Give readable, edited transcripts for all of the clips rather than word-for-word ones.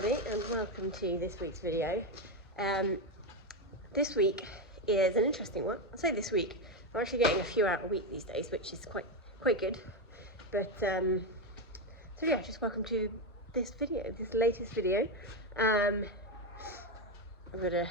everybody, and welcome to this week's video. This week is an interesting one. I'll say this week. I'm actually getting a few out a week these days, which is quite good. But so yeah, just welcome to this video, this latest video. I've got a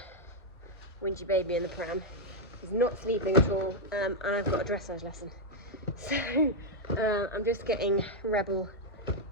whingy baby in the pram. He's not sleeping at all, and I've got a dressage lesson. So I'm just getting Rebel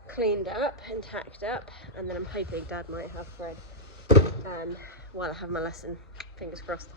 cleaned up and tacked up, and then I'm hoping Dad might have Fred while I have my lesson, fingers crossed.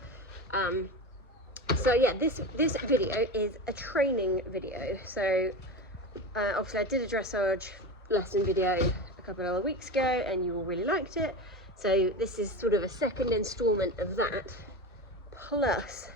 So yeah, this video is a training video. So obviously I did a dressage lesson video a couple of weeks ago and you all really liked it, so this is sort of a second installment of that, plus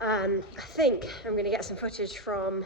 I think I'm going to get some footage from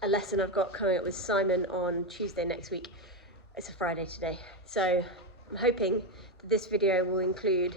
a lesson I've got coming up with Simon on Tuesday next week. It's a Friday today, so I'm hoping that this video will include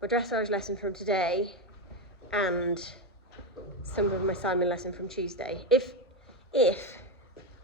my dressage lesson from today and some of my Simon lesson from Tuesday. If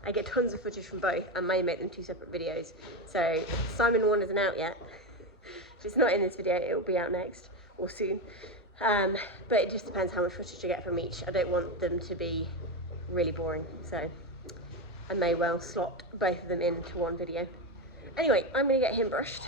I get tons of footage from both, I may make them two separate videos. So Simon one isn't out yet. If it's not in this video, it will be out next or soon. But it just depends how much footage I get from each. I don't want them to be really boring, so I may well slot both of them into one video. Anyway, I'm going to get him brushed,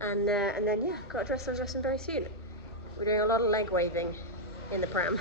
and then yeah, got a dressage lesson very soon. We're doing a lot of leg waving in the pram.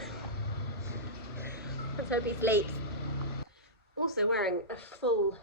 Let's hope he sleeps. Also wearing a full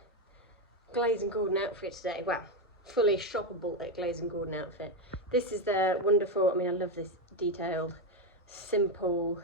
Glaze & Gordon outfit today. Well, fully shoppable at Glaze & Gordon outfit. This is their wonderful, I mean, I love this detailed, simple,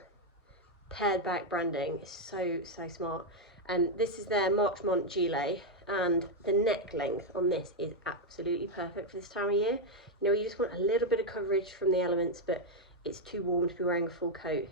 pared back branding. It's so smart. And this is their Marchmont gilet, and the neck length on this is absolutely perfect for this time of year. You know, you just want a little bit of coverage from the elements, but it's too warm to be wearing a full coat.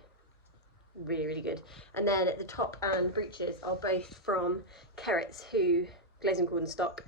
Really good. And then at the top and breeches are both from Kerritt's, who Glaze & Gordon stock.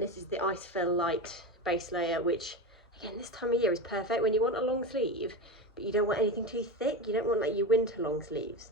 This is the Ice Fill Light base layer, which again this time of year is perfect when you want a long sleeve, but you don't want anything too thick. You don't want like your winter long sleeves.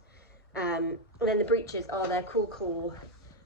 And then the breeches are their cool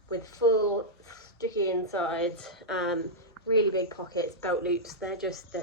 with full sticky insides, really big pockets, belt loops. They're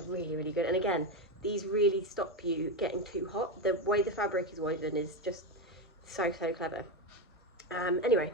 really good. And again, these really stop you getting too hot. The way the fabric is woven is just so clever. Anyway,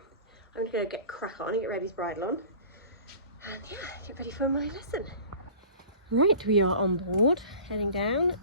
I'm gonna go get crack on and get Rebby's bridle on, and yeah, get ready for my lesson. Right, we are on board, heading down.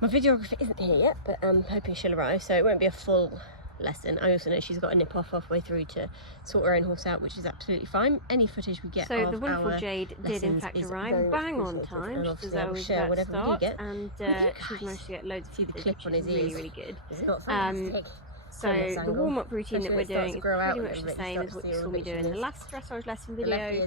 My videographer isn't here yet, but I'm hoping she'll arrive, so it won't be a full lesson. I also know she's got to nip off halfway through to sort her own horse out, which is absolutely fine. Any footage we get so of the wonderful Jade did in fact arrive bang on time, because I always share whatever you get, and she's managed to get loads of footage, clip on his ears. really good. It's not fantastic. So the warm-up routine that we're doing is pretty much the same as what you saw me do in the last dressage lesson video.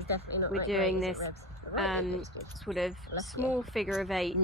We're doing this sort of small figure of 8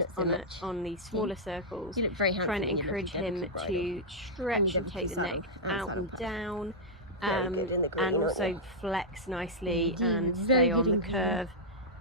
on these smaller circles, trying to encourage him to stretch and take the neck out and down, and also flex nicely and stay on the curve,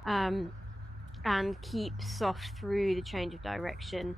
and keep soft through the change of direction.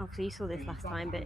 Obviously you saw this last time, but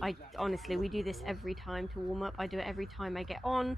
I honestly, we do this every time to warm up. I do it every time I get on.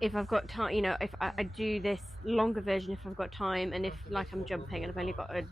If I've got time, you know, if I do this longer version if I've got time, and if like I'm jumping and I've only got a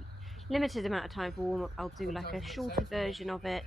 limited amount of time for warm up, I'll do like a shorter version of it.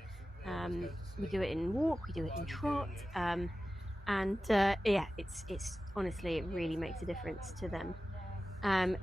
We do it in walk, we do it in trot, and yeah, it's honestly, it really makes a difference to them.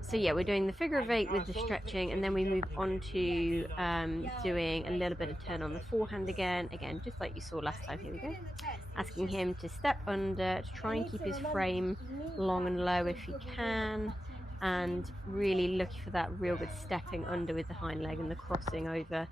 So yeah, we're doing the figure of 8 with the stretching, and then we move on to doing a little bit of turn on the forehand again, just like you saw last time. Here we go. Asking him to step under, to try and keep his frame long and low if he can, and really looking for that real good stepping under with the hind leg and the crossing over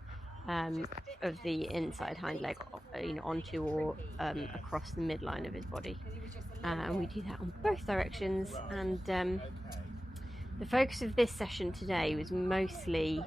of the inside hind leg, you know, onto or across the midline of his body. And we do that on both directions, and the focus of this session today was mostly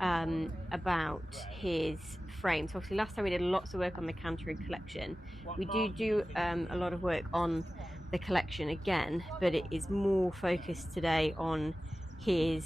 about his frame. So obviously last time we did lots of work on the cantering collection. We do a lot of work on the collection again, but it is more focused today on his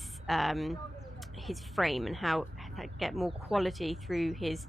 frame and how to get more quality through his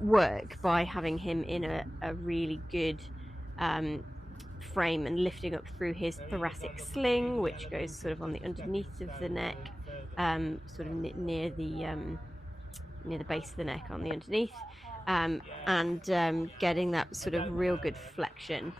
work by having him in a really good frame and lifting up through his thoracic sling, which goes sort of on the underneath of the neck, sort of near the base of the neck on the underneath, and getting that sort of real good flexion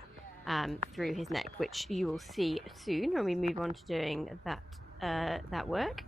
through his neck, which you will see soon when we move on to doing that work.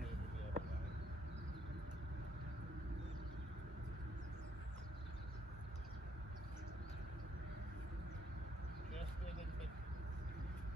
Just be a little bit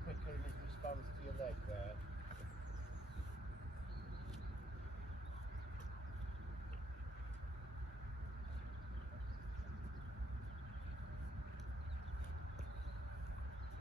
quicker in his response to your leg there.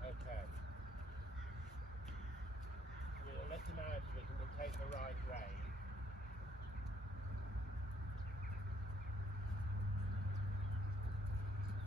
Okay. We'll let him out of it and we'll take the right rein.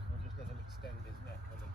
We'll just let him extend his neck a little.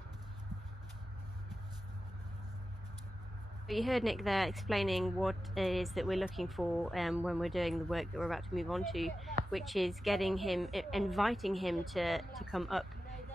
You heard Nick there explaining what it is that we're looking for when we're doing the work that we're about to move on to, which is getting him, inviting him to come up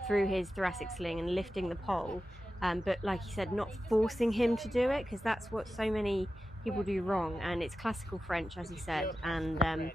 through his thoracic sling and lifting the pole, but like he said, not forcing him to do it, because that's what so many people do wrong. And it's classical French, as he said, and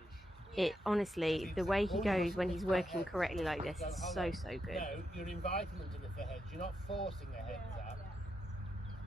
it honestly, the way he goes when he's working correctly like this is so good. No, you're inviting them to lift their heads, you're not forcing their heads up.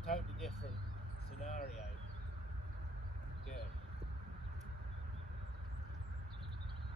Totally different scenario. Good.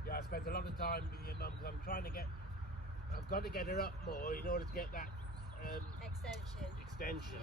Yeah, I spent a lot of time with your mum because I've got to get her up more in order to get that extension.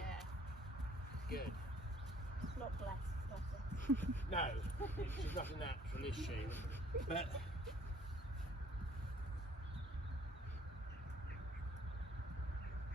Yeah. Good. Not blessed. No, she's not a natural, is she? But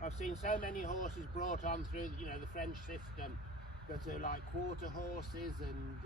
I've seen so many horses brought on through, the French system that are like quarter horses and,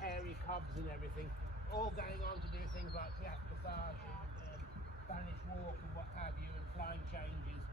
hairy cobs and everything, all going on to do things like dressage and Spanish walk and what have you, and flying changes.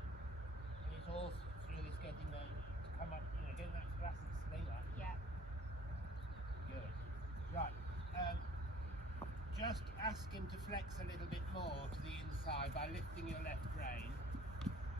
And it's all through this getting to come up, getting that thoracic sling up. Yeah. Good. Right. Just ask him to flex a little bit more to the inside by lifting your left rein.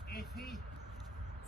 If he...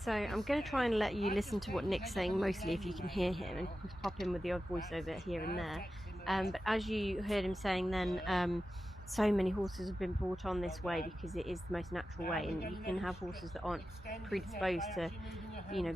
So I'm going to try and let you listen to what Nick's saying mostly if you can hear him, and pop in with the odd voiceover here and there. But as you heard him saying then, so many horses have been brought on this way because it is the most natural way, and you can have horses that aren't predisposed to,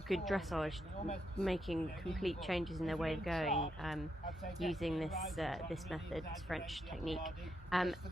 good dressage, making complete changes in their way of going, using this method, this French technique.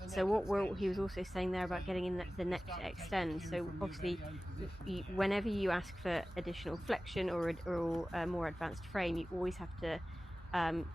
So what he was also saying there about getting in the neck to extend. So obviously, whenever you ask for additional flexion or a more advanced frame, you always have to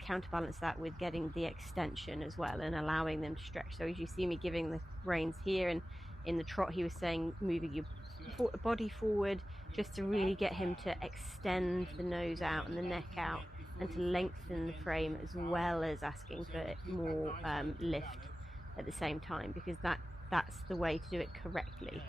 counterbalance that with getting the extension as well and allowing them to stretch. So as you see me giving the reins here, and in the trot he was saying moving your body forward just to really get him to extend the nose out and the neck out and to lengthen the frame, as well as asking for more lift at the same time, because that's the way to do it correctly.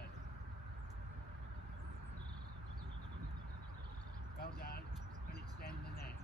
Well done, and extend the neck.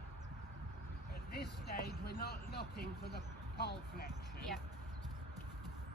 At this stage we're not looking for the pole flexion. Yeah.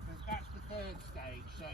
Because that's the third stage. So,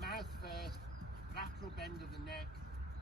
mouth first, lateral bend of the neck,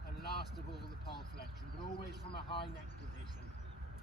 and last of all the pole flexion, but always from a high neck position.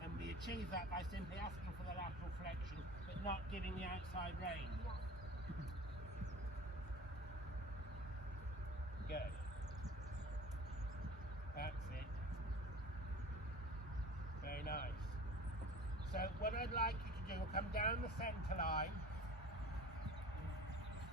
And we achieve that by simply asking for the lateral flexion, but not giving the outside rein. Good. That's it. Very nice. So what I'd like you to do, will come down the centre line.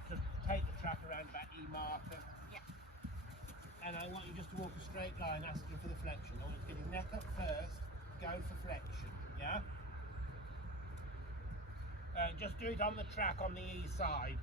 Just take the track around about E marker. Yeah. And I want you just to walk a straight line asking for the flexion. I want you to get his neck up first, go for flexion, yeah? Just do it on the track on the E side.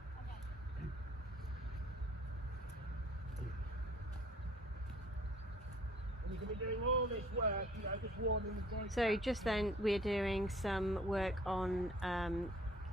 And you can be doing all this work, just warming the joint. So just then we're doing some work on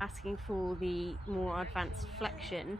asking for the more advanced flexion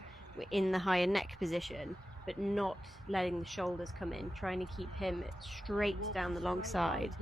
in the higher neck position, but not letting the shoulders come in, trying to keep him straight down the long side,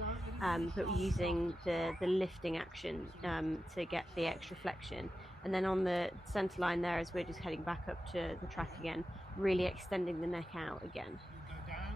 but using the lifting action to get the extra flexion. And then on the centre line there, as we're just heading back up to the track again, really extending the neck out again. Go down.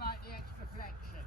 slightly extra flexion.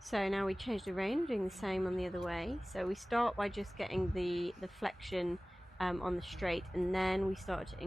So now we change the rein, we're doing the same on the other way. So we start by just getting the flexion on the straight, and then we start to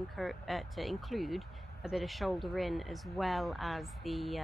include a bit of shoulder in as well as the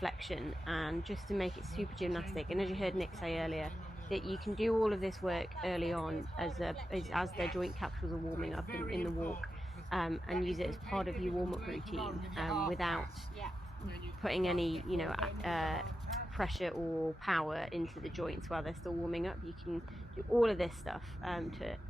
flexion, and just to make it super gymnastic. And as you heard Nick say earlier, that you can do all of this work early on as their joint capsules are warming up in the walk, and use it as part of your warm-up routine without putting any pressure or power into the joints while they're still warming up. You can do all of this stuff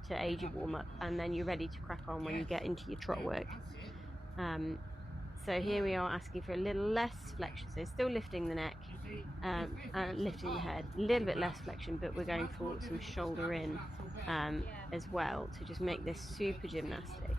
to aid your warm-up, and then you're ready to crack on when you get into your trot work. So here we are asking for a little less flexion, so still lifting the neck and lifting the head, a little bit less flexion, but we're going for some shoulder in as well to just make this super gymnastic.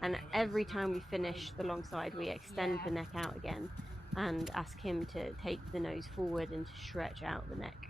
And every time we finish the long side, we extend the neck out again and ask him to take the nose forward and to stretch out the neck.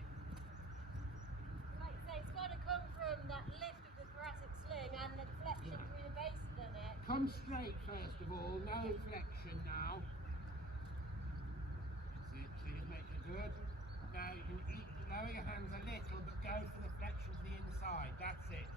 Like I say, it's got to come from that lift of the thoracic sling and the flexion through the base of the neck. Come straight first of all, no flexion now. See, you make it good. Now you can lower your hands a little, but go for the flexion to the inside. That's it.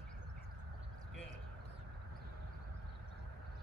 Good.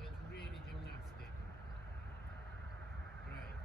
It's really gymnastic. Great.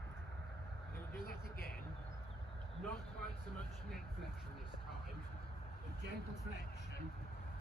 We're going to do that again. Not quite so much neck flexion this time, but gentle flexion.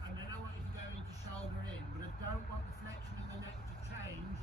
And then I want you to go into shoulder in, but I don't want the flexion in the neck to change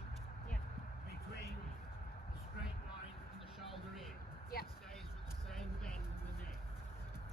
between the straight line and the shoulder in. It stays with the same bend in the neck.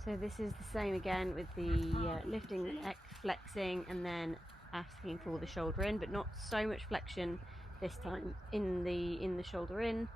So this is the same again with the lifting the neck, flexing, and then asking for the shoulder in, but not so much flexion this time in the shoulder in.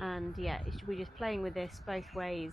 And yeah, we're just playing with this both ways,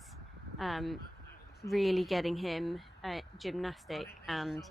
really getting him gymnastic and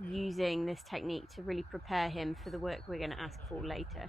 using this technique to really prepare him for the work we're going to ask for later.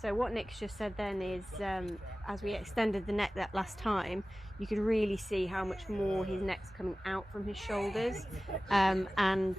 So what Nick's just said then is, as we extended the neck that last time, you could really see how much more his neck's coming out from his shoulders, and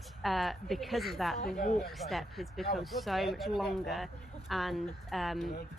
because of that, the walk step has become so much longer and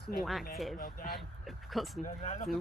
more active. We've got some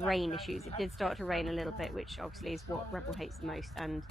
rain issues. It did start to rain a little bit, which obviously is what Rebel hates the most, and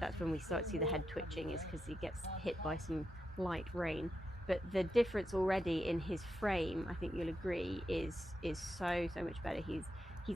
that's when we start to see the head twitching, is because he gets hit by some light rain. But the difference already in his frame, I think you'll agree, is so much better. He's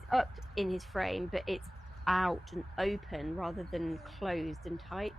up in his frame, but it's out and open rather than closed and tight.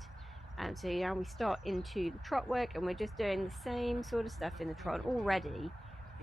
And so now we start into the trot work, and we're just doing the same sort of stuff in the trot. Already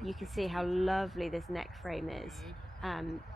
you can see how lovely this neck frame is.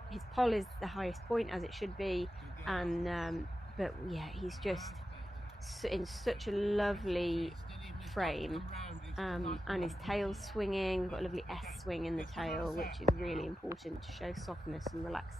His poll is the highest point, as it should be, and but yeah, he's just in such a lovely frame, and his tail's swinging. We've got a lovely S swing in the tail, which is really important to show softness and relaxed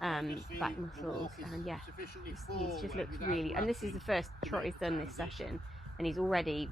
back muscles. And yeah, he's just looks really, and this is the first trot he's done this session, and he's already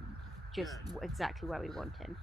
just exactly where we want him.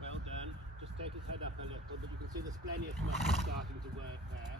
Well done. Just take his head up a little, but you can see the splenius muscle starting to work there.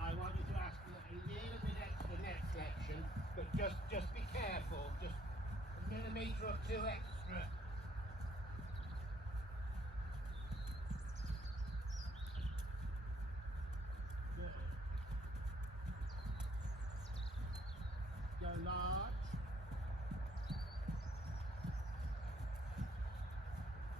I want you to ask for a little bit extra neck flexion, but just be careful. Just a millimetre or two extra. Good. Go large.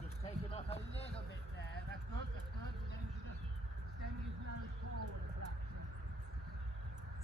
Just take him up a little bit there. That's good, that's good. Then you just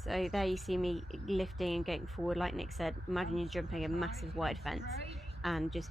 So there you see me lifting and going forward. Like Nick said, imagine you're jumping a massive wide fence and just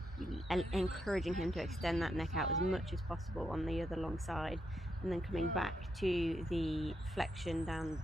encouraging him to extend that neck out as much as possible on the other long side, and then coming back to the flexion down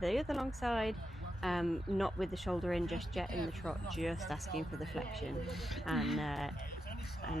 the other long side, not with the shoulder in just yet in the trot, just asking for the flexion. And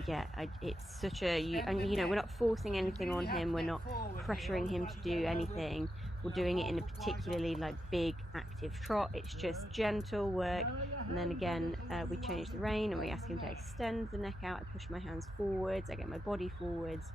yeah, it's such a, and you know, we're not forcing anything on him, we're not pressuring him to do anything, we're doing it in a particularly like big active trot. It's just gentle work, and then again we change the rein and we ask him to extend the neck out. I push my hands forwards, I get my body forwards,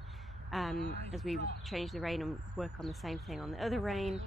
as we change the rein and work on the same thing on the other rein.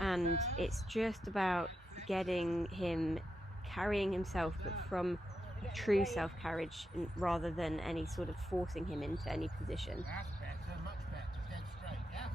And it's just about getting him carrying himself, but from a true self-carriage rather than any sort of forcing him into any position. That's better, much better, dead straight, yeah?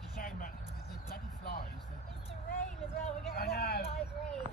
It's a shame about the bloody flies. It's the rain as well, we're getting that light rain.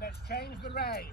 Let's change the rein.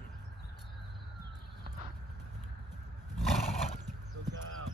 Good girl.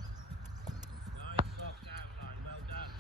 Nice soft outline, well done.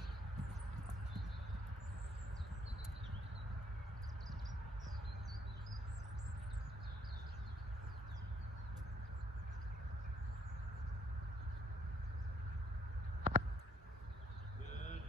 Good.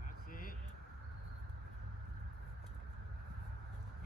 That's it.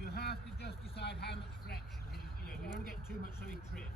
You have to just decide how much flexion. You know, you don't get too much so he trips.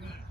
Good.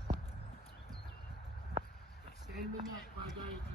Extend the neck by going to...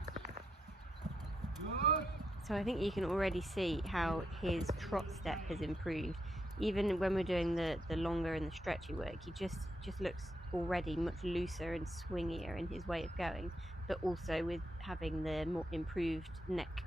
Good. So I think you can already see how his trot step has improved. Even when we're doing the longer and the stretchy work, he just looks already much looser and swingier in his way of going, but also with having the more improved neck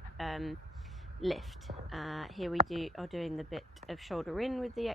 lift. Here we are doing the bit of shoulder in with the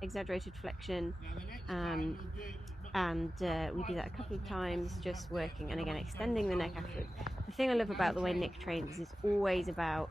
exaggerated flexion, and we do that a couple of times, just working and again extending the neck afterwards. The thing I love about the way Nick trains is it's always about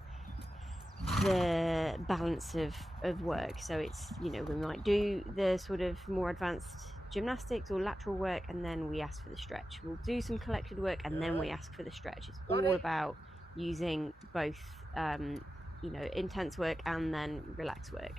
the balance of work. So it's, you know, we might do the sort of more advanced gymnastics or lateral work and then we ask for the stretch. We'll do some collected work and then we ask for the stretch. It's all about using both you know, intense work and then relaxed work,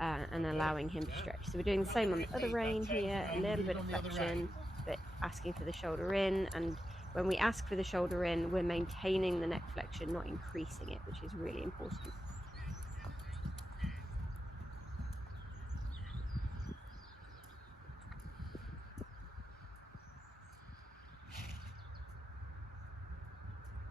and allowing him to stretch. So we're doing the same on the other rein here, a little bit of flexion, but asking for the shoulder in. And when we ask for the shoulder in, we're maintaining the neck flexion, not increasing it, which is really important.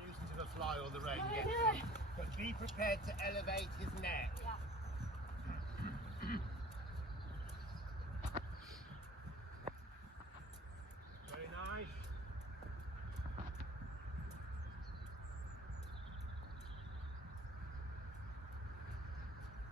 Nuisance of a fly or the rain gets him. But be prepared to elevate his neck. Very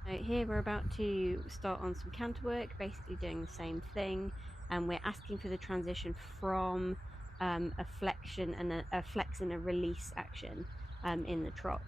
nice. Here we're about to start on some canter work, basically doing the same thing, and we're asking for the transition from a flexion and a flex and a release action in the trot.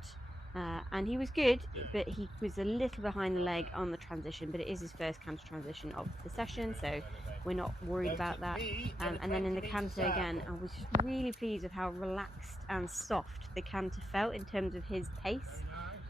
And he was good, but he was a little behind the leg on the transition, but it is his first canter transition of the session, so we're not worried about that. And then in the canter again, I was just really pleased with how relaxed and soft the canter felt in terms of his pace.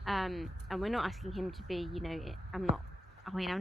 And we're not asking him to be, you know, I'm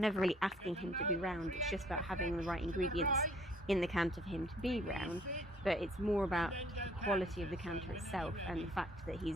never really asking him to be round. It's just about having the right ingredients in the canter for him to be round, but it's more about the quality of the canter itself, and the fact that he's,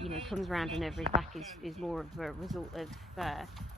you know, comes around and over his back is more of a result of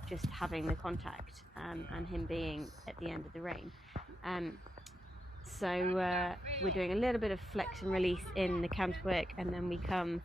just having the contact and him being at the end of the rein. So we're doing a little bit of flex and release in the canter work, and then we come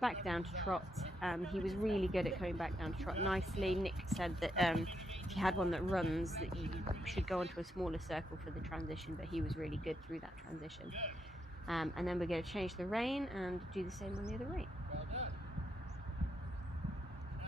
back down to trot. He was really good at coming back down to trot nicely. Nick said that if you had one that runs, that you should go onto a smaller circle for the transition, but he was really good through that transition. And then we're going to change the rein and do the same on the other rein. Well done.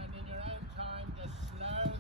And in your own time, just slow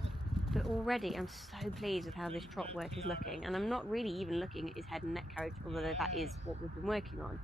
But already I'm so pleased with how this trot work is looking, and I'm not really even looking at his head and neck carriage, although that is what we've been working on.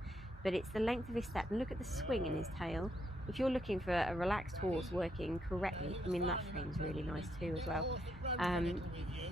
but it's the length of his step. And look at the swing in his tail. If you're looking for a relaxed horse working correctly, I mean, that frame's really nice too as well.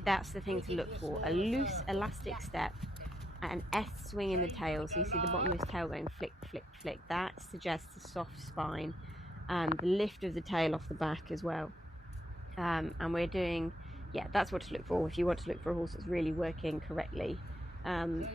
That's the thing to look for: a loose, elastic step, an S swing in the tail. So you see the bottom of his tail going flick, flick, flick. That suggests a soft spine. The lift of the tail off the back as well. And we're doing, yeah, that's what to look for if you want to look for a horse that's really working correctly and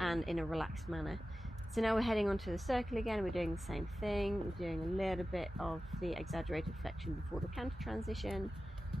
in a relaxed manner. So now we're heading onto the circle again. We're doing the same thing. We're doing a little bit of the exaggerated flexion before the canter transition,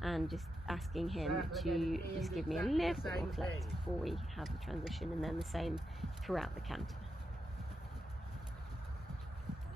and just asking him to just give me a little bit more flex before we have the transition, and then the same throughout the canter.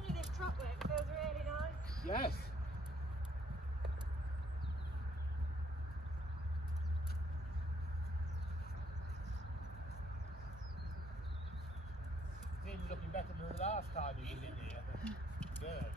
This trot work feels really nice. Yes. Seems looking better than the last time he was in here. Good.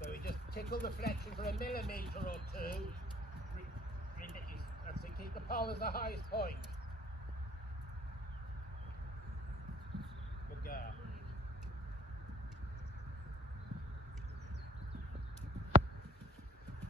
So we just tickle the flexion for a millimetre or two. That's it, keep the poll as the highest point. Good girl.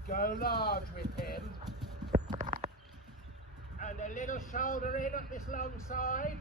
Go large with him. And a little shoulder in up this long side.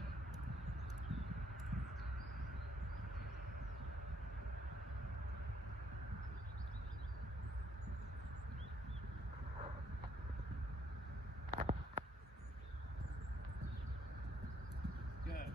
Good.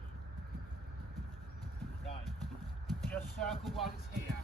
Right. Just circle once here.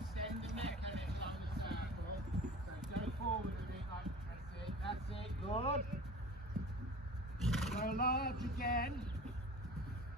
Extend the neck a little on the circle. So go forward a bit like that's it, good. Go large again.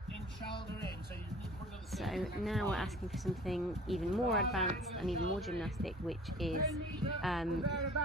In shoulder in, so you need to put another So now we're asking for something even more advanced and even more gymnastic, which is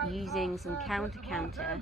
using some counter,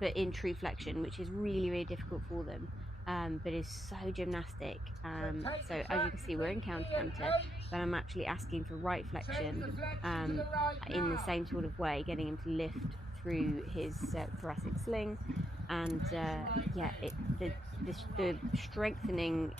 but in true flexion, which is really difficult for them, but is so gymnastic. So as you can see, we're in counter, but I'm actually asking for right flexion in the same sort of way, getting him to lift through his thoracic sling, and yeah, the strengthening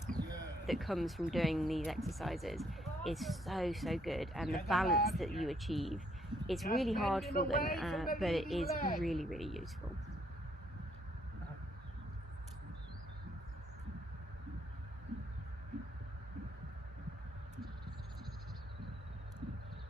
that comes from doing these exercises is so good, and the balance that you achieve, it's really hard for them, but it is really useful.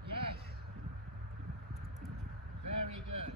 Yes. Very good.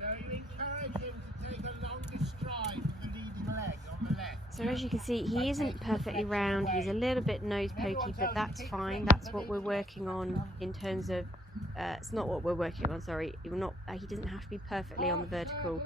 So you encourage him to take a longer stride with the leading leg on the left. So as you can see, he isn't perfectly round, he's a little bit nose pokey, but that's fine. That's what we're working on in terms of, it's not what we're working on, sorry, he doesn't have to be perfectly on the vertical.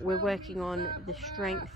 We're working on the strength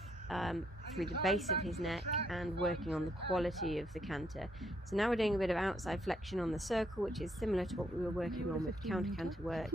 through the base of his neck and working on the quality of the canter. So now we're doing a bit of outside flexion on the circle, which is similar to what we were working on with counter work.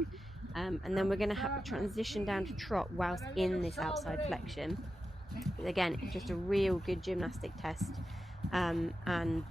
And then we're going to have to transition down to trot whilst in this outside flexion. Again, just a real good gymnastic test. And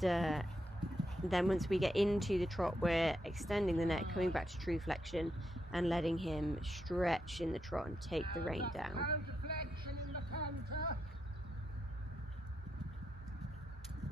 then once we get into the trot, we're extending the neck, coming back to true flexion, and letting him stretch in the trot and take the rein down. Flexion in the canter.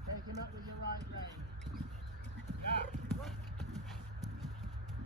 Take him up with your right rein. Yeah.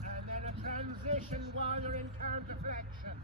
And then a transition while you're in counter flexion.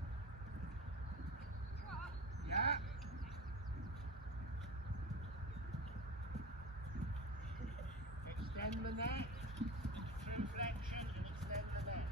Yeah. Extend the neck, true flexion, and extend the neck.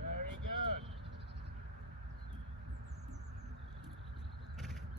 Very good.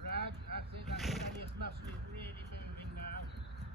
Drag, that's it, that's it, and his muscle is really moving now.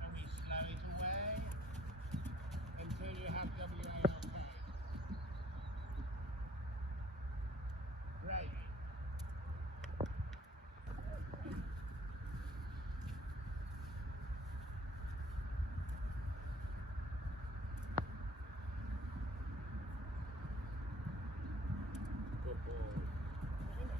And we slow it away until you have WALK. Great.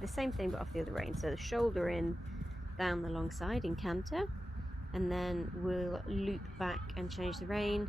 The same thing but off the other rein. So the shoulder in, down the long side in canter, and then we'll loop back and change the rein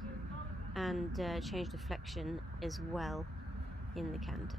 and change the flexion as well in the canter.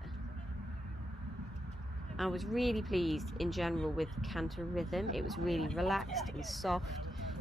I was really pleased in general with canter rhythm. It was really relaxed and soft,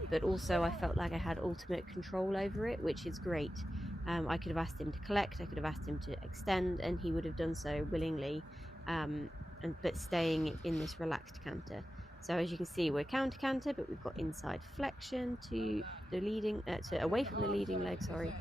but also I felt like I had ultimate control over it, which is great. I could have asked him to collect, I could have asked him to extend, and he would have done so willingly, but staying in this relaxed canter. So as you can see, we're counter canter, but we've got inside flexion to the leading, away from the leading leg, sorry.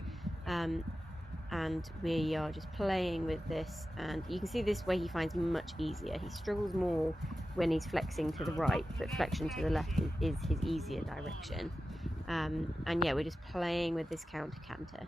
And we are just playing with this, and you can see this way he finds much easier. He struggles more when he's flexing to the right, but flexion to the left is his easier direction. And yeah, we're just playing with this counter canter.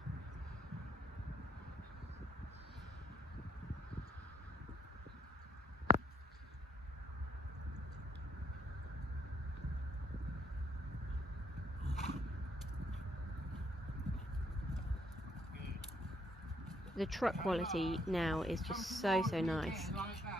The trot quality now is just so nice.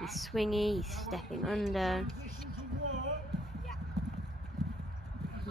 He's swingy, he's stepping under.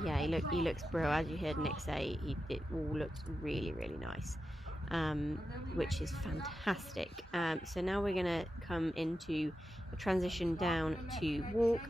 Yeah, he looks bro. As you heard Nick say, it all looks really nice, which is fantastic. So now we're gonna come into a transition down to walk,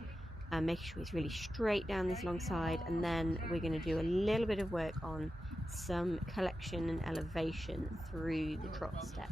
making sure he's really straight down this long side, and then we're gonna do a little bit of work on some collection and elevation through the trot step.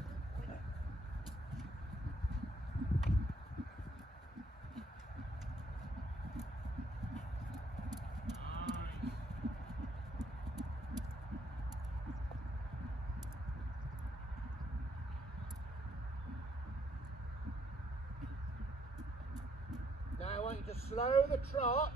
Now I want you to slow the trot,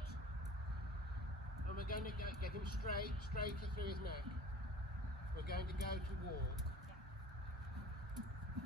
and we're going to get him straighter through his neck. We're going to go to walk.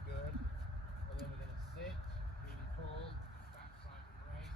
Good. And then we're going to sit, really tall, backside and waist.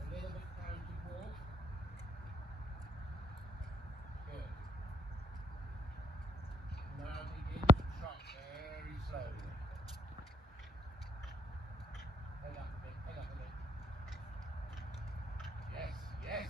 A little bit counted walk. Good. Now begin to trot very slowly. Head up a bit, head up a bit. Yes.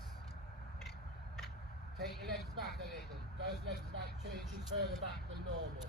Take your legs back a little. Those legs about 2 inches further back than normal. Good.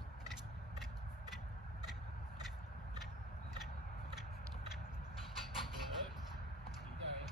Keep going.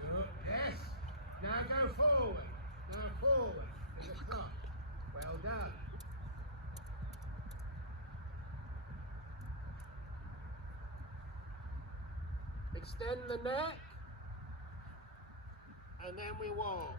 Good. Yes. Now go forward. Now forward to the trot. Well done. Extend the neck, and then we walk.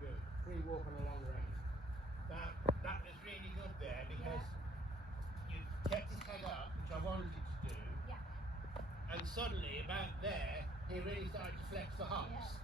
Good. Free walk on a long range. Now, that was really good there because you kept his head up, which I wanted you to do. Yeah. And suddenly, about there, he really started to flex the hops.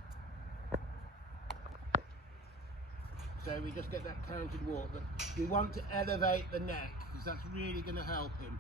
So we just get that counted walk, but we want to elevate the neck because that's really going to help him.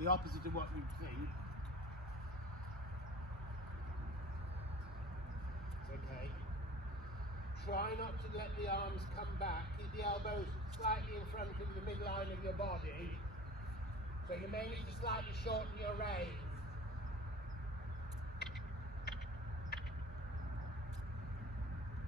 The opposite of what you'd think. It's okay. Try not to let the arms come back. Keep the elbows slightly in front of the midline of your body. So you may need to slightly shorten your reins.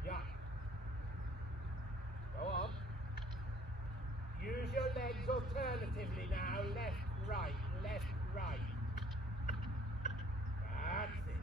Yeah. Go on. Use your legs alternatively now. Left, right, left, right. That's it.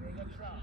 Bigger trot.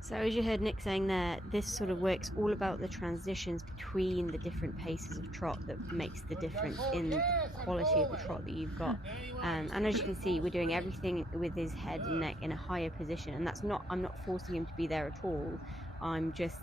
So as you heard Nick saying there, this sort of works all about the transitions between the different paces of trot that makes the difference in the quality of the trot that you've got. And as you can see, we're doing everything with his head and neck in a higher position, and I'm not forcing him to be there at all.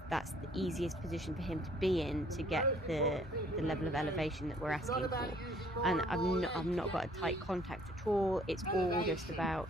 That's the easiest position for him to be in to get the level of elevation that we're asking for. And I've not got a tight contact at all. It's all just about,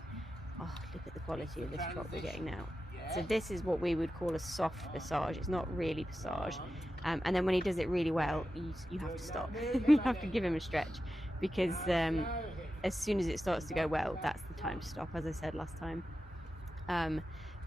oh, look at the quality of this trot we're getting now. So this is what we would call a soft passage. It's not really passage. And then when he does it really well, you have to stop. You have to give him a stretch, because as soon as it starts to go well, that's the time to stop, as I said last time.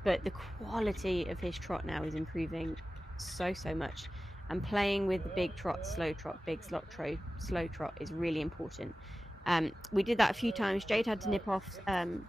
But the quality of his trot now is improving so much. And playing with the big trot, slow trot, big slot slow trot is really important. We did that a few times. Jade had to nip off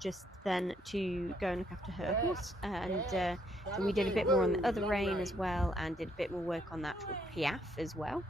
just then to go and look after her horse, and so we did a bit more on the other rein as well, and did a bit more work on the actual piaffe as well.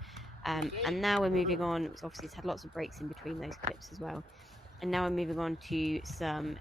And now we're moving on. Obviously, it's had lots of breaks in between those clips as well. And now I'm moving on to some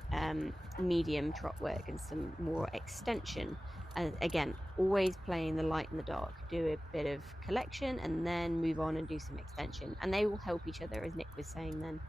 medium trot work and some more extension. Again, always playing the light and the dark. Do a bit of collection and then move on and do some extension. And they will help each other, as Nick was saying then.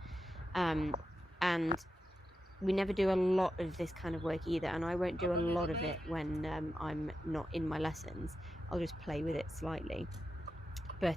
And we never do a lot of this kind of work either. And I won't do a lot of it when I'm not in my lessons. I'll just play with it slightly. But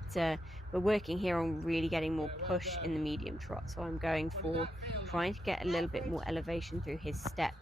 we're working here on really getting more push in the medium trot. So I'm going for trying to get a little bit more elevation through his step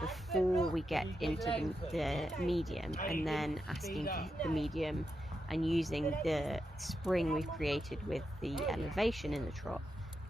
before we get into the medium, and then asking for the medium and using the spring we've created with the elevation in the trot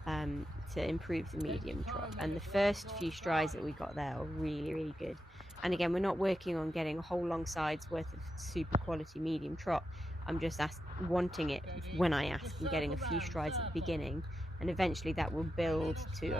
to improve the medium trot. And the first few strides that we got there are really, really good. And again, we're not working on getting a whole long side's worth of super quality medium trot. I'm just wanting it when I ask, and getting a few strides at the beginning, and eventually that will build to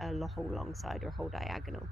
a whole long side or a whole diagonal.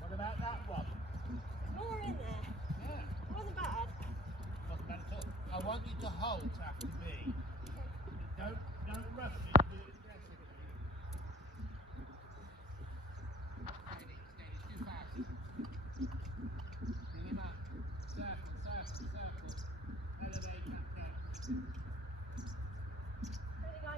What about that one? More in there. Yeah. It wasn't bad. Wasn't bad at all. I want you to hold after me. Don't rush it. Do it aggressively. Steady, too fast. Bring him up. Circle. Elevate and go.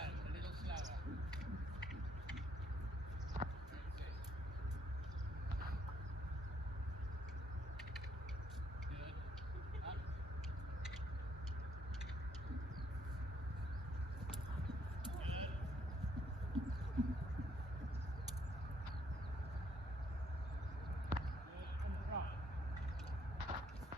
A little slower.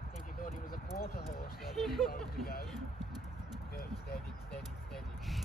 I think he thought he was a quarter horse then he told him to go. Good, steady.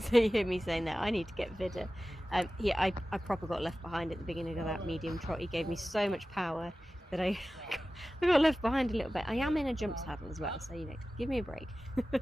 So you hear me saying that I need to get Vidder. I proper got left behind at the beginning of that medium trot. He gave me so much power that I got left behind a little bit. I am in a jump saddle as well, so give me a break. Go.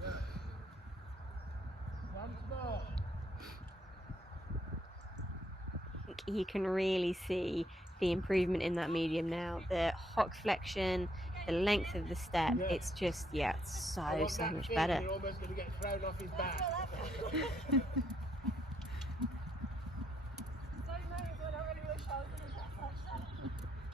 Good. Once more. You can really see the improvement in that medium now. The hock flexion, the length of the step, it's just, it's so much better. You're almost going to get thrown off his back. You're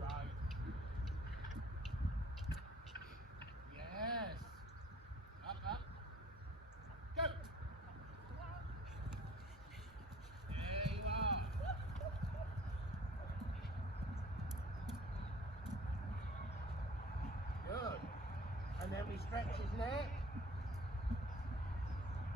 right. Yes. Up. Go. There you are. Good. And then we stretch his neck.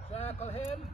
Circle him.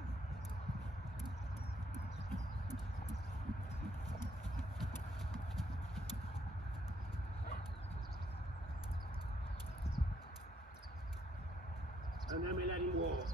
And then we let him walk.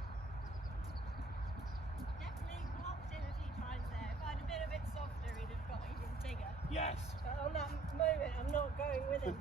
Definitely blocked him a few times there. If I'd have been a bit softer, he'd have got even bigger. Yes. But on that moment, I'm not going with him.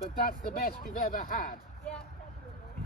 But that's the best you've ever had. Yeah, definitely.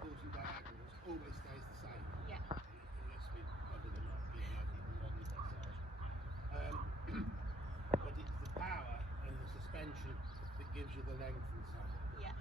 Horse and diagonals always stays the same. Yeah. Unless we cover them up, even on the dressage. But it's the power and the suspension that gives you the length and so on. Yeah.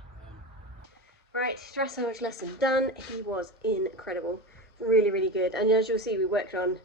Right, dressage lesson done. He was incredible. Really, really good. And as you'll see, we worked on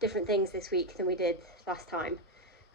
different things this week than we did last time.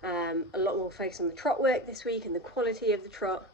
A lot more focus on the trot work this week and the quality of the trot.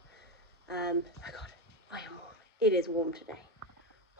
Oh God, I am warm. It is warm today.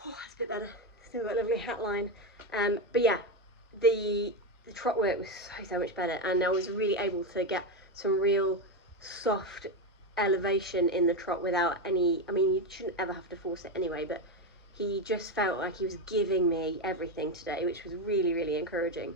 Oh, that's a bit better. Still got a lovely hat line. But yeah, the the trot work was so much better, and I was really able to get some real soft elevation in the trot without any, I mean, you shouldn't ever have to force it anyway, but he just felt like he was giving me everything today, which was really, really encouraging.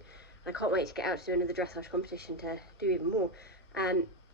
I can't wait to get out to do another dressage competition to do even more.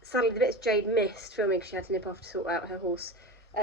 Sadly, the bits Jade missed filming because she had to nip off to sort out her horse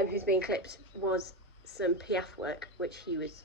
who's being clipped was some piaffe work, which he was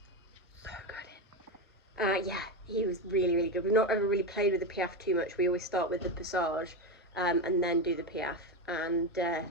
so good in. Yeah, he was really, really good. We've not ever really played with the piaffe too much. We always start with the passage and then do the piaffe, and he was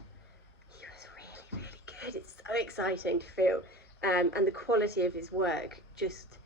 really, really good. It's so exciting to feel, and the quality of his work just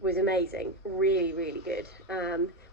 was amazing. Really, really good.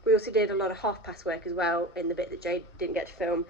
We also did a lot of half pass work as well in the bit that Jade didn't get to film,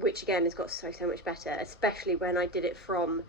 which again has got so much better, especially when I did it from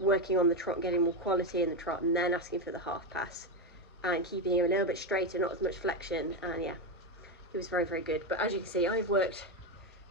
working on the trot, getting more quality in the trot, and then asking for the half pass and keeping him a little bit straighter, not as much flexion. And yeah, he was very, very good. But as you can see, I've worked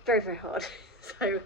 very, very hard. So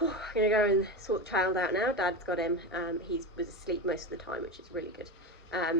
I'm gonna go and sort the child out now. Dad's got him. He was asleep most of the time, which is really good. Yeah,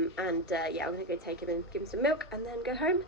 I'm gonna go take him and give him some milk and then go home.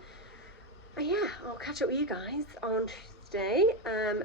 Yeah, I'll catch up with you guys on Tuesday,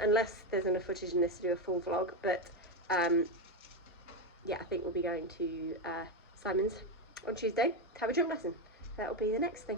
unless there's enough footage in this to do a full vlog. But yeah, I think we'll be going to Simon's on Tuesday to have a jump lesson. That'll be the next thing.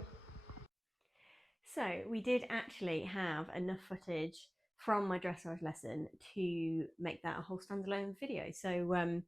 So we did actually have enough footage from my dressage lesson to make that a whole standalone video. So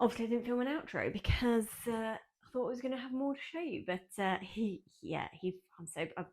obviously I didn't film an outro because I thought I was going to have more to show you. But I've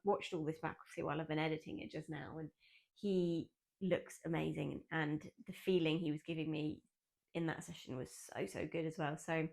watched all this back obviously while I've been editing it just now, and he looks amazing, and the feeling he was giving me in that session was so good as well. So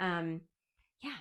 yeah,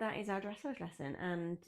that is our dressage lesson, and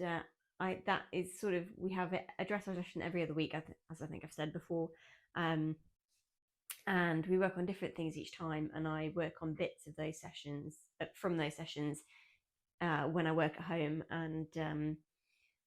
that is sort of, we have a dressage lesson every other week, as I think I've said before, and we work on different things each time, and I work on bits of those sessions from those sessions when I work at home, and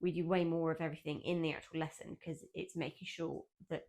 we do way more of everything in the actual lesson because it's making sure that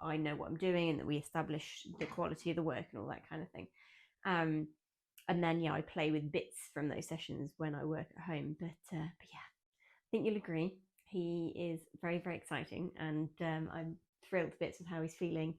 I know what I'm doing and that we establish the quality of the work and all that kind of thing. And then yeah, I play with bits from those sessions when I work at home. But yeah, I think you'll agree he is very, very exciting, and I'm thrilled to bits with how he's feeling.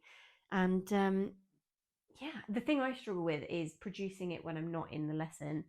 And yeah, the thing I struggle with is producing it when I'm not in the lesson,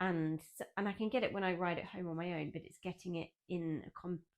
and I can get it when I ride at home on my own, but it's getting it in a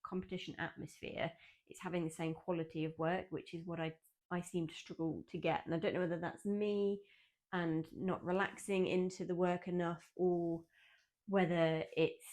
competition atmosphere. It's having the same quality of work, which is what I seem to struggle to get. And I don't know whether that's me and not relaxing into the work enough, or whether it's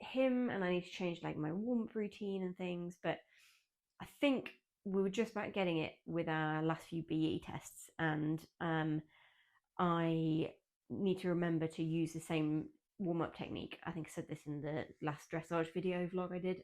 him and I need to change like my warm-up routine and things. But I think we were just about getting it with our last few BE tests, and I need to remember to use the same warm-up technique. I think I said this in the last dressage video vlog I did.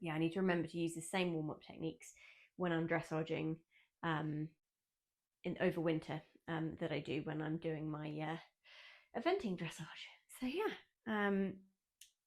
Yeah, I need to remember to use the same warm-up techniques when I'm dressaging over winter that I do when I'm doing my eventing dressage. So yeah,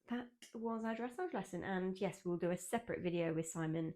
that was our dressage lesson, and yes, we'll do a separate video with Simon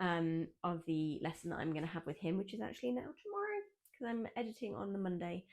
of the lesson that I'm going to have with him, which is actually now tomorrow because I'm editing on the Monday.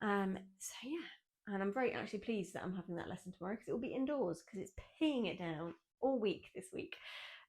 So yeah, and I'm very actually pleased that I'm having that lesson tomorrow because it will be indoors because it's peeing it down all week this week.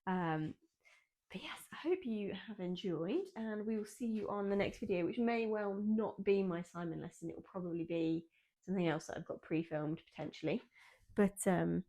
But yes, I hope you have enjoyed, and we will see you on the next video, which may well not be my Simon lesson. It will probably be something else that I've got pre-filmed potentially. But yeah,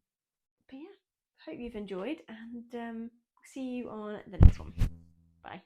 hope you've enjoyed, and see you on the next one. Bye.